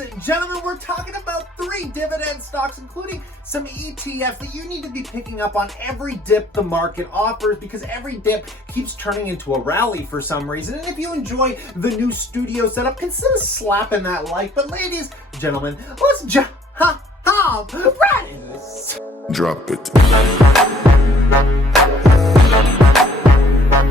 Ladies and gentlemen, we're talking about 3 dividend stocks, including some ETFs that you need to be picking up on every dip the market offers, because every dip keeps turning into a rally for some reason. And if you enjoy the new studio setup, consider slapping that like. But ladies and gentlemen, let's jump right in this. Drop it.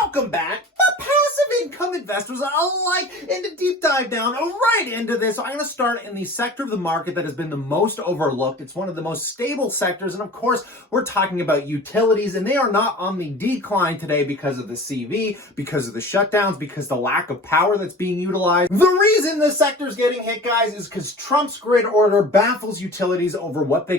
Welcome back. Passive income investors alike, and to deep dive down right into this, I'm going to start in the sector of the market that has been the most overlooked. It's one of the most stable sectors, and of course, we're talking about utilities, and they are not on the decline today because of the CV, because of the shutdowns, because the lack of power that's being utilized. The reason this sector's getting hit, guys, is because Trump's grid order baffles utilities over what they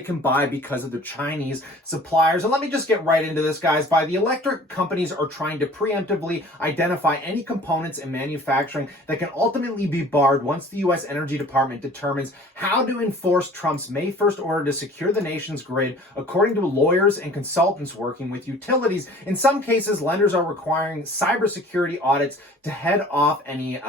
can buy because of the Chinese suppliers. And let me just get right into this, guys. The electric companies are trying to preemptively identify any components in manufacturing that can ultimately be barred once the U.S. Energy Department determines how to enforce Trump's May 1st order to secure the nation's grid, according to lawyers and consultants working with utilities. In some cases, lenders are requiring cybersecurity audits to head off any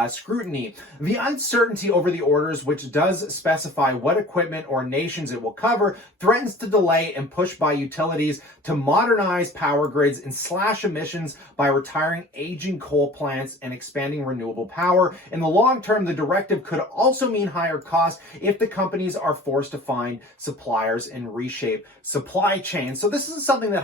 scrutiny. The uncertainty over the orders, which does specify what equipment or nations it will cover, threatens to delay and push by utilities to modernize power grids and slash emissions by retiring aging coal plants and expanding renewable power. In the long term, the directive could also mean higher costs if the companies are forced to find suppliers and reshape supply chains. So this is something that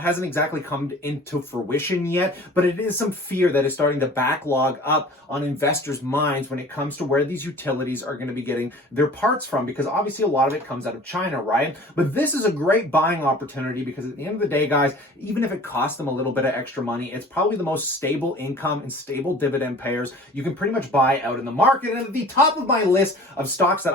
hasn't exactly come into fruition yet, but it is some fear that is starting to backlog up on investors' minds when it comes to where these utilities are going to be getting their parts from, because obviously a lot of it comes out of China, right? But this is a great buying opportunity because at the end of the day, guys, even if it costs them a little bit of extra money, it's probably the most stable income and stable dividend payers you can pretty much buy out in the market. And at the top of my list of stocks that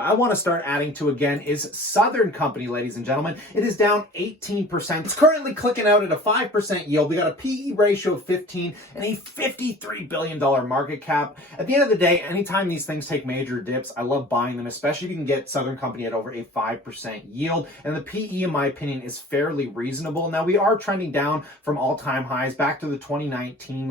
I want to start adding to again is Southern Company, ladies and gentlemen. It is down 18%. It's currently clicking out at a 5% yield. We got a PE ratio of 15 and a $53 billion market cap. At the end of the day, anytime these things take major dips, I love buying them, especially if you can get Southern Company at over a 5% yield. And the PE, in my opinion, is fairly reasonable. Now, we are trending down from all-time highs back to the 2019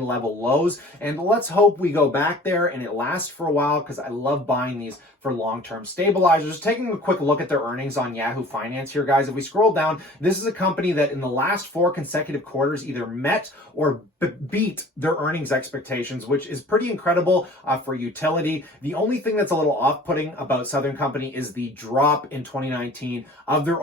level lows. And let's hope we go back there and it lasts for a while, because I love buying these for long-term stabilizers. Taking a quick look at their earnings on Yahoo Finance here, guys. If we scroll down, this is a company that in the last 4 consecutive quarters either met or beat their earnings expectations, which is pretty incredible for utility. The only thing that's a little off-putting about Southern Company is the drop in 2019 of their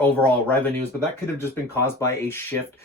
overall revenues, but that could have just been caused by a shift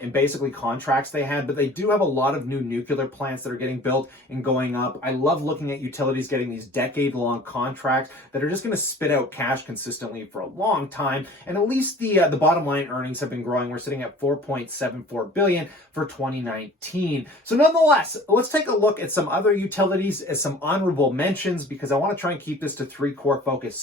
in basically contracts they had. But they do have a lot of new nuclear plants that are getting built and going up. I love looking at utilities getting these decade-long contracts that are just going to spit out cash consistently for a long time. And at least the bottom line earnings have been growing. We're sitting at $4.74 billion for 2019. So nonetheless, let's take a look at some other utilities as some honorable mentions, because I want to try and keep this to 3 core focused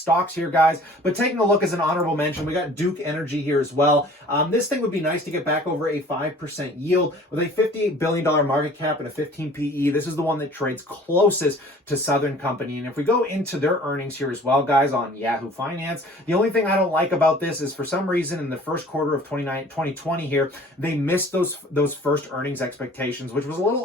stocks here, guys. But taking a look as an honorable mention, we got Duke Energy here as well. This thing would be nice to get back over a 5% yield with a $58 billion market cap and a 15 PE. This is the one that trades closest to Southern Company. And if we go into their earnings here as well, guys, on Yahoo Finance, the only thing I don't like about this is for some reason in the first quarter of 2020 here, they missed those first earnings expectations, which was a little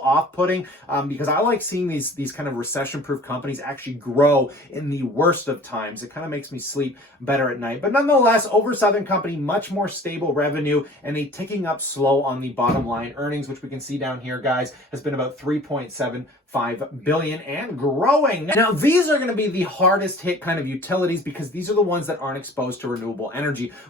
off-putting because I like seeing these kind of recession-proof companies actually grow in the worst of times. It kind of makes me sleep better at night. But nonetheless, over Southern Company, much more stable revenue and a ticking up slow on the bottom line earnings, which we can see down here, guys, has been about 3.75 billion and growing. Now, these are going to be the hardest hit kind of utilities because these are the ones that aren't exposed to renewable energy.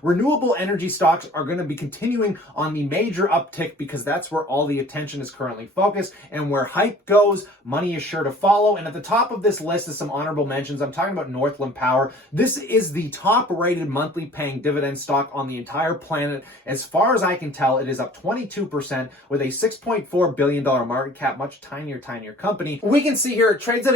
Renewable energy stocks are going to be continuing on the major uptick because that's where all the attention is currently focused, and where hype goes, money is sure to follow. And at the top of this list is some honorable mentions. I'm talking about Northland Power. This is the top rated monthly paying dividend stock on the entire planet. As far as I can tell, it is up 22% with a $6.4 billion market cap, much tinier company. We can see here it trades at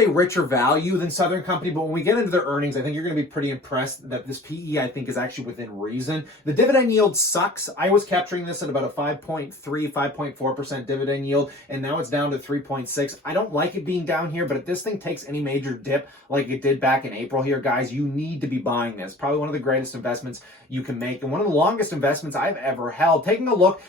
a richer value than Southern Company, but when we get into their earnings, I think you're going to be pretty impressed that this PE, I think, is actually within reason. The dividend yield sucks. I was capturing this at about a 5.3, 5.4% dividend yield, and now it's down to 3.6. I don't like it being down here, but if this thing takes any major dip like it did back in April here, guys, you need to be buying this. Probably one of the greatest investments you can make, and one of the longest investments I've ever held. Taking a look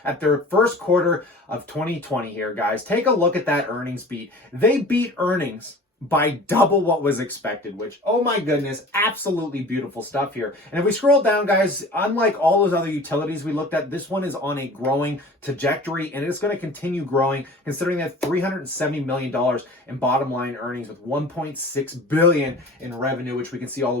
at their first quarter of 2020 here, guys, take a look at that earnings beat. They beat earnings by double what was expected, which, oh my goodness, absolutely beautiful stuff here. And if we scroll down, guys, unlike all those other utilities we looked at, this one is on a growing trajectory, and it's going to continue growing, considering that $370 million in bottom line earnings with $1.6 billion in revenue, which we can see all the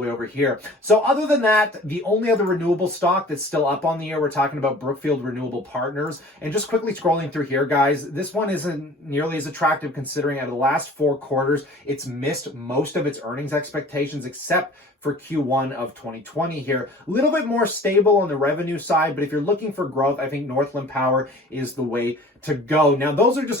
way over here. So other than that, the only other renewable stock that's still up on the year, we're talking about Brookfield Renewable Partners. And just quickly scrolling through here, guys, this one isn't nearly as attractive considering out of the last 4 quarters, it's missed most of its earnings expectations except for Q1 of 2020 here. A little bit more stable on the revenue side, but if you're looking for growth, I think Northland Power is the way to go. Now, those are just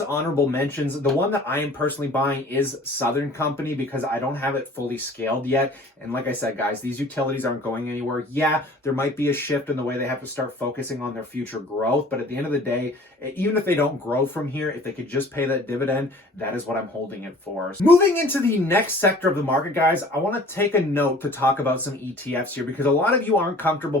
honorable mentions. The one that I am personally buying is Southern Company because I don't have it fully scaled yet. And like I said, guys, these utilities aren't going anywhere. Yeah, there might be a shift in the way they have to start focusing on their future growth. But at the end of the day, even if they don't grow from here, if they could just pay that dividend, that is what I'm holding it for. Moving into the next sector of the market, guys, I want to take a note to talk about some ETFs here because a lot of you aren't comfortable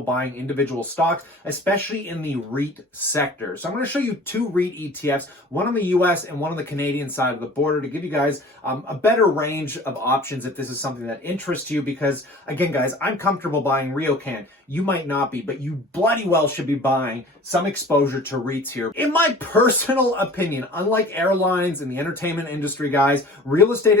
buying individual stocks, especially in the REIT sector. So I'm going to show you 2 REIT ETFs, one on the US and one on the Canadian side of the border to give you guys a better range of options if this is something that interests you because, again, guys, I'm comfortable buying RioCan. You might not be, but you bloody well should be buying some exposure to REITs here. In my personal opinion, unlike airlines and the entertainment industry, guys, real estate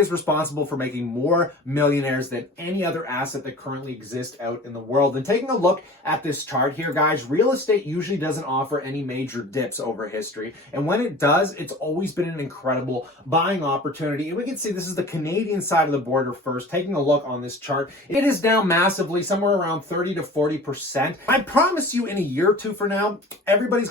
is responsible for making more millionaires than any other asset that currently exists out in the world. And taking a look at this chart here, guys, real estate usually doesn't offer any major dips over history. And when it does, it's always been an incredible buying opportunity. And we can see this is the Canadian side of the border first. Taking a look on this chart, it is down massively, somewhere around 30 to 40%. I promise you in a year or two from now, everybody's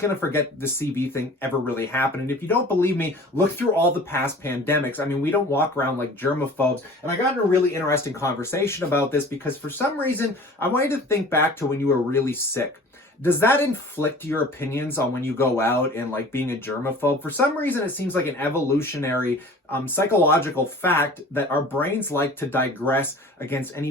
going to forget the CB thing ever really happened. And if you don't believe me, look through all the past pandemics. I mean, we don't walk around like germaphobes. And I got in a really interesting conversation about this because for some reason, I wanted to think back to when you were really sick. Does that inflict your opinions on when you go out and like being a germaphobe? For some reason, it seems like an evolutionary psychological fact that our brains like to digress against any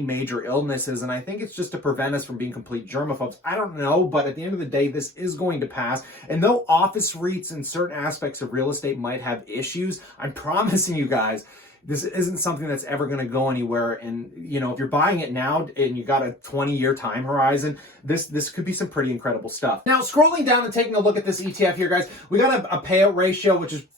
major illnesses. And I think it's just to prevent us from being complete germaphobes. I don't know, but at the end of the day, this is going to pass. And though office REITs and certain aspects of real estate might have issues, I'm promising you guys, this isn't something that's ever going to go anywhere. And, you know, if you're buying it now and you got a 20-year time horizon, this could be some pretty incredible stuff. Now, scrolling down and taking a look at this ETF here, guys, we got a payout ratio, which is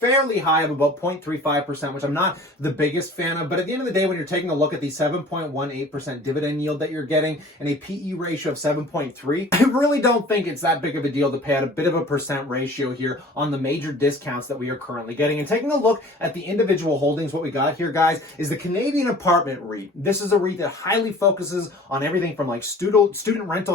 fairly high of about 0.35%, which I'm not the biggest fan of. But at the end of the day, when you're taking a look at the 7.18% dividend yield that you're getting and a PE ratio of 7.3, I really don't think it's that big of a deal to pay out a bit of a percent ratio here on the major discounts that we are currently getting. And taking a look at the individual holdings, what we got here, guys, is the Canadian Apartment REIT. This is a REIT that highly focuses on everything from like student rental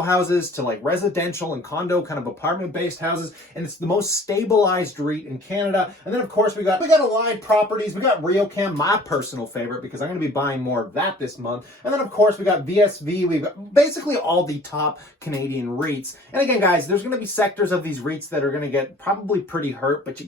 houses to like residential and condo kind of apartment-based houses, and it's the most stabilized REIT in Canada. And then of course we got Aligned Properties, we got RioCan, my personal favorite because I'm going to be buying more of that this month. And then of course we got VSV, we've got basically all the top Canadian REITs. And again, guys, there's going to be sectors of these REITs that are going to get probably pretty hurt, but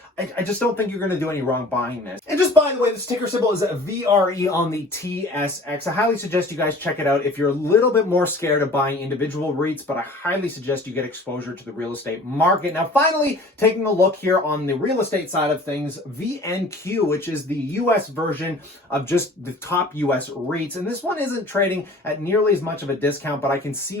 I just don't think you're going to do any wrong buying this. And just by the way, this ticker symbol is a VRE on the TSX. I highly suggest you guys check it out if you're a little bit more scared of buying individual REITs, but I highly suggest you get exposure to the real estate market. Now, finally, taking a look here on the real estate side of things, VNQ, which is the US version of just the top US REITs. And this one isn't trading at nearly as much of a discount, but I can see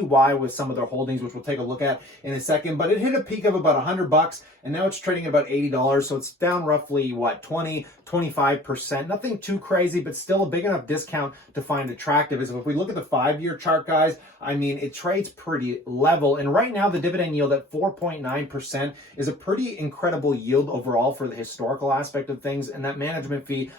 why with some of their holdings, which we'll take a look at in a second. But it hit a peak of about $100, and now it's trading at about $80. So it's down roughly, what, 25%. Nothing too crazy, but still a big enough discount to find attractive. As if we look at the 5-year chart, guys, I mean, it trades pretty level. And right now, the dividend yield at 4.9% is a pretty incredible yield overall for the historical aspect of things. And that management fee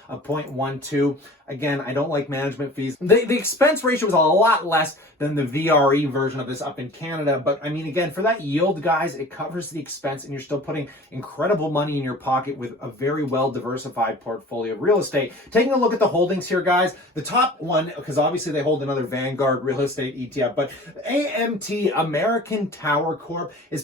of 0.12. Again, I don't like management fees. The expense ratio is a lot less than the VRE version of this up in Canada. But I mean, again, for that yield, guys, it covers the expense and you're still putting incredible money in your pocket with a very well diversified portfolio of real estate. Taking a look at the holdings here, guys, the top one, because obviously they hold another Vanguard real estate ETF, but AMT, American Tower Corp, is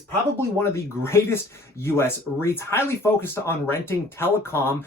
probably one of the greatest US REITs, highly focused on renting telecom,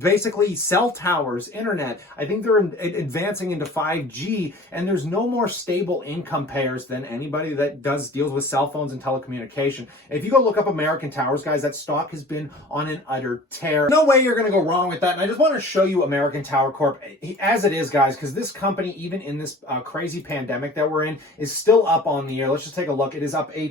basically cell towers, internet. I think they're advancing into 5G, and there's no more stable income payers than anybody that deals with cell phones and telecommunication. And if you go look up American Towers, guys, that stock has been on an utter tear. No way you're going to go wrong with that. And I just want to show you American Tower Corp as it is, guys, because this company, even in this crazy pandemic that we're in, is still up on the year. Let's just take a look. It is up a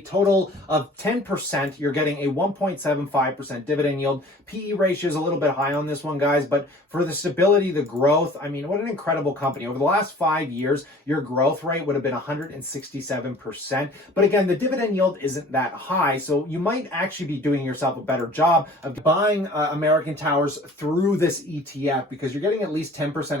total of 10%. You're getting a 1.75% dividend yield. PE ratio is a little bit high on this one, guys, but for the stability, the growth, I mean, what an incredible company. Over the last 5 years, your growth rate would have been 167%. But again, the dividend yield isn't that high, so you might actually be doing yourself a better job of buying American Towers through this ETF, because you're getting at least 10%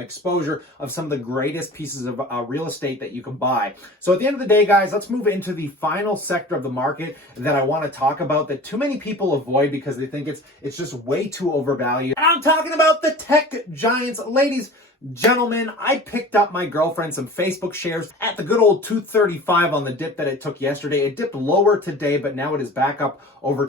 exposure of some of the greatest pieces of real estate that you can buy. So at the end of the day, guys, let's move into the final sector of the market that I want to talk about that too many people avoid because they think it's just way too overvalued. And I'm talking about the tech giants. Ladies, gentlemen, I picked up my girlfriend some Facebook shares at the good old 235 on the dip that it took yesterday. It dipped lower today, but now it is back up over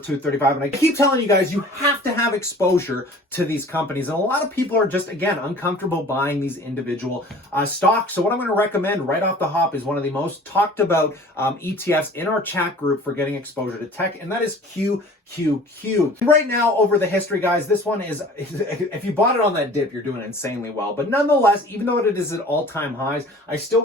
235. And I keep telling you guys, you have to have exposure to these companies. And a lot of people are just, again, uncomfortable buying these individual stocks. So what I'm going to recommend right off the hop is one of the most talked about ETFs in our chat group for getting exposure to tech, and that is QQQ. Right now, over the history, guys, this one is, if you bought it on that dip, you're doing insanely well. But nonetheless, even though it is at all-time highs, I still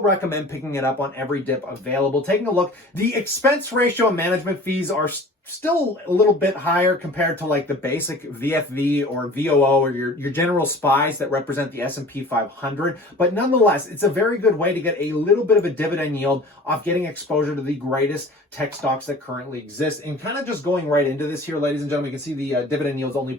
recommend picking it up on every dip available. Taking a look, the expense ratio and management fees are still a little bit higher compared to like the basic VFV or VOO or your general SPYs that represent the S&P 500. But nonetheless, it's a very good way to get a little bit of a dividend yield off getting exposure to the greatest tech stocks that currently exist. And kind of just going right into this here, ladies and gentlemen, you can see the dividend yield is only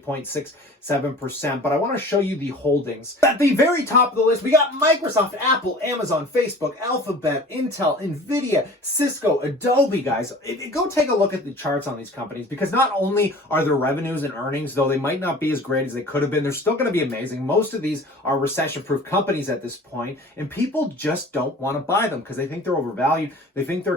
0.67%. But I want to show you the holdings. At the very top of the list, we got Microsoft, Apple, Amazon, Facebook, Alphabet, Intel, Nvidia, Cisco, Adobe, guys. Go take a look at the charts on these companies, because not only are their revenues and earnings, though they might not be as great as they could have been, they're still going to be amazing. Most of these are recession-proof companies at this point, and people just don't want to buy them because they think they're overvalued, they think they're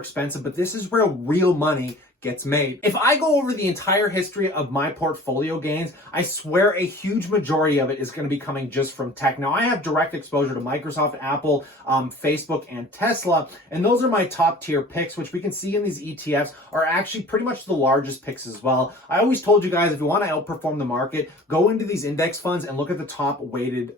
expensive, but this is where real money gets made. If I go over the entire history of my portfolio gains, I swear a huge majority of it is going to be coming just from tech. Now, I have direct exposure to Microsoft, Apple, Facebook, and Tesla, and those are my top tier picks, which we can see in these ETFs are actually pretty much the largest picks as well. I always told you guys, if you want to outperform the market, go into these index funds and look at the top weighted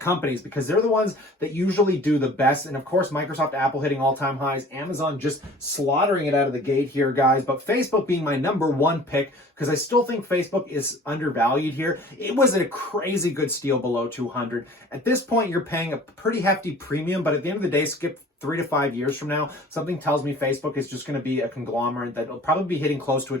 companies, because they're the ones that usually do the best. And of course, Microsoft, Apple hitting all-time highs, Amazon just slaughtering it out of the gate here, guys. But Facebook being my number one pick, because I still think Facebook is undervalued here. It was a crazy good steal below 200. At this point, you're paying a pretty hefty premium, but at the end of the day, skip 3 to 5 years from now, something tells me Facebook is just going to be a conglomerate that will probably be hitting close to $1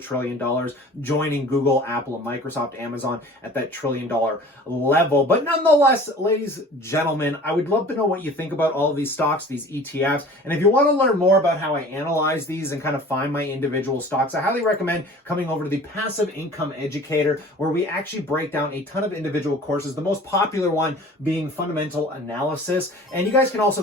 trillion, joining Google, Apple, and Microsoft, Amazon at that $1 trillion level. But nonetheless, ladies and gentlemen, I would love to know what you think about all of these stocks, these ETFs. And if you want to learn more about how I analyze these and kind of find my individual stocks, I highly recommend coming over to the Passive Income Educator, where we actually break down a ton of individual courses, the most popular one being fundamental analysis. And you guys can also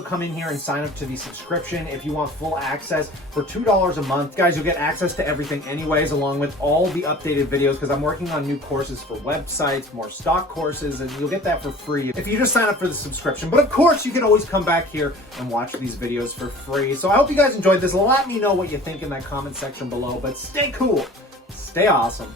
come in here and sign up to the subscription if you want full access for $2 a month. Guys, you'll get access to everything anyways, along with all the updated videos, because I'm working on new courses for websites, more stock courses, and you'll get that for free if you just sign up for the subscription. But of course, you can always come back here and watch these videos for free. So I hope you guys enjoyed this. Let me know what you think in that comment section below, but stay cool, stay awesome,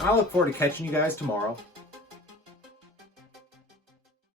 and I look forward to catching you guys tomorrow.